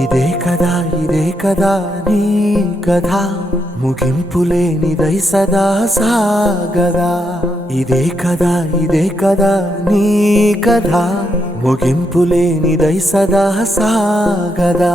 ఇదే కదా నీ కథ ముగింపులేనిదై సదా సాగదా. ఇదే కదా నీ కథ ముగింపులేనిదై సదా సాగదా.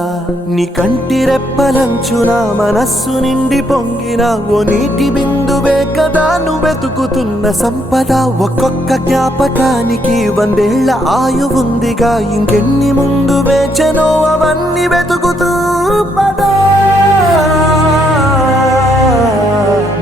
నీ కంటి రెప్పలంచున మనస్సు నిండి పొంగిన ఓ నీటి బిందువే కదా నువ్వు వెతుకుతున్న సంపద. ఒక్కొక్క జ్ఞాపకానికి 100 ఏళ్ల ఆయువుందిగా, ఇంకెన్ని ముందు వేచనో అవన్నీ వెతుకుతూ పదా.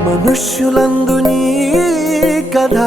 మనుష్యులందు నీ కథ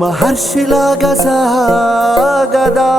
మహర్షిలాగా సాగదా.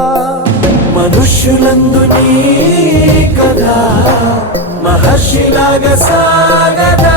మనుష్యులందు నీ కథ మహర్షిలాగా సాగదా.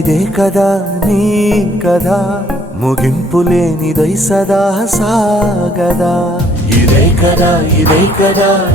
ఇదే కదా నీ కథ ముగింపులేనిదై సదా సాగదా. ఇదే కదా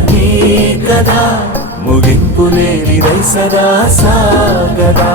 నీ కథ ముగింపులేనిదై సదా సాగదా.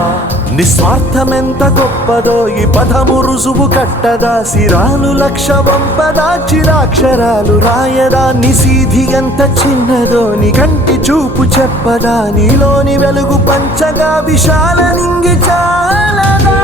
నిస్వార్థమెంత గొప్పదో ఈ పదము రుజువు కట్టదా. సిరాలు లక్ష వంపదా, చిరాక్షరాలు రాయదా. నిసీధి ఎంత చిన్నదో నీ కంటి చూపు చెప్పదా. నీలోని వెలుగు పంచగా విశాల నింగి చాలదా.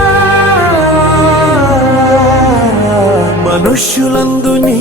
మనుష్యులందు నీ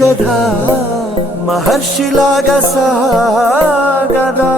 కథ మహర్షిలాగా సాగదా.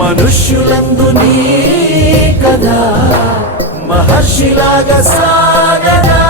మనుష్యులందు నీ కథ మహర్షిలాగా సాగదా.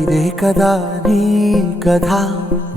ఇదే కదా నీ కథ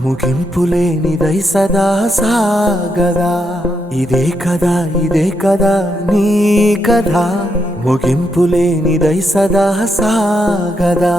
ముగింపులేనిదై సదా సాగదా. ఇదే కదా నీ కథ ముగింపులేనిదై సదా సాగదా.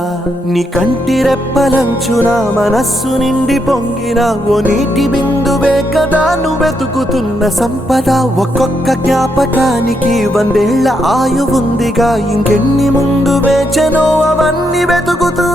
నీ కంటి రెప్పలంచున మనస్సు నిండి పొంగిన ఓ నీటి బిందువే కదా నువ్వు వెతుకుతున్న సంపద. ఒక్కొక్క జ్ఞాపకానికి 100 ఏళ్ల ఆయువుందిగా, ఇంకెన్ని ముందు వేచనో అవన్నీ వెతుకుతూ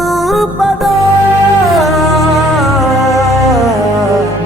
పదా.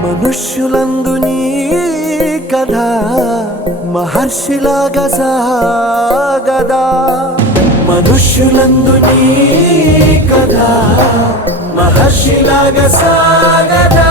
మనుష్యులందు నీ కథ మహర్షిలాగా సాగదా. మనుష్యులందు నీ కథ మహర్షిలాగా సాగదా.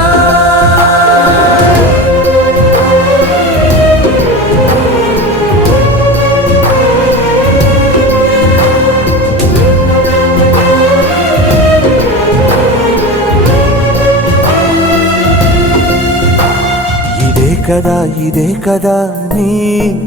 ఇదే కదా నీ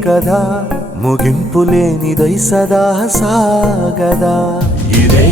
కథ ముగింపులేనిదై సదా సాగదా. ఇదే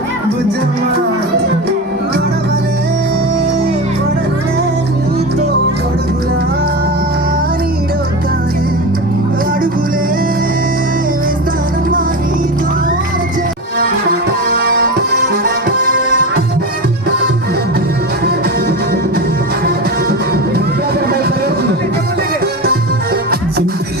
సింగిల్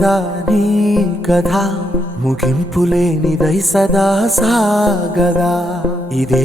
కదా నీ కథ ముగింపులేనిదై సదా సాగదా ఇదే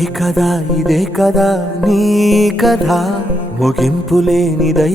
కదా నీ కథ ముగింపులేనిదై